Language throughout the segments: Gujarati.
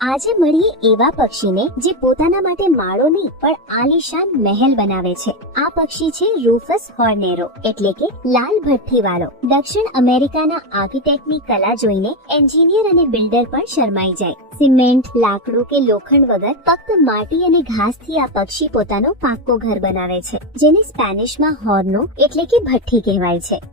આજે મળીએ એવા પક્ષીને જે પોતાના માટે માળો નહીં પણ આલીશાન મહેલ બનાવે છે. આ પક્ષી છે રૂફસ હોર્નેરો એટલે કે લાલ ભઠ્ઠીવાળો. દક્ષિણ અમેરિકાના આર્કિટેક્ટની કલા જોઈને એન્જિનિયર અને બિલ્ડર પણ શરમાઈ જાય. સિમેન્ટ, લાકડું કે લોખંડ વગર ફક્ત માટી અને ઘાસથી આ પક્ષી પોતાનો પાક્કો ઘર બનાવે છે, જેને સ્પેનિશમાં હોર્નો એટલે કે ભઠ્ઠી કહેવાય છે.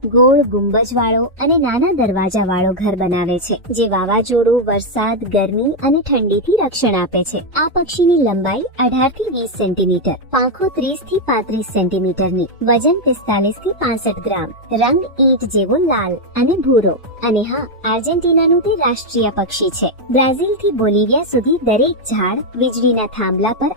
ગોળ ગુંબજવાળો અને નાના દરવાજાવાળો ઘર બનાવે છે, જે વાવાઝોડું, વરસાદ, ગરમી અને ઠંડીથી રક્ષણ આપે છે. આ પક્ષીની લંબાઈ 18 થી 20 સેન્ટીમીટર, પાંખો 30 થી 35 સેન્ટીમીટરની, વજન 45 થી 65 ગ્રામ, રંગ ઈંટ જેવો લાલ અને ભૂરો. અને હા, આર્જેન્ટિનાનું તે રાષ્ટ્રીય પક્ષી છે. બ્રાઝિલ થી બોલિવિયા સુધી દરેક ઝાડ, વીજળીના થાંભલા પર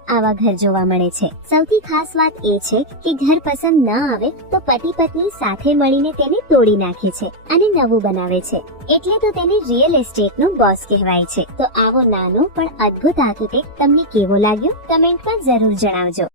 આવા ઘર જોવા મળે છે. સૌથી ખાસ વાત એ છે કે ઘર પસંદ ન આવે તો પતિ પત્ની સાથે મળીને તેને તોડી નાખે છે અને નવું બનાવે છે. એટલે તો તેને રિયલ એસ્ટેટનો બોસ કહેવાય છે. તો આવો નાનો પણ અદ્ભુત આર્કિટેક્ટ તમને કેવો લાગ્યો? કમેન્ટમાં જરૂર જણાવજો.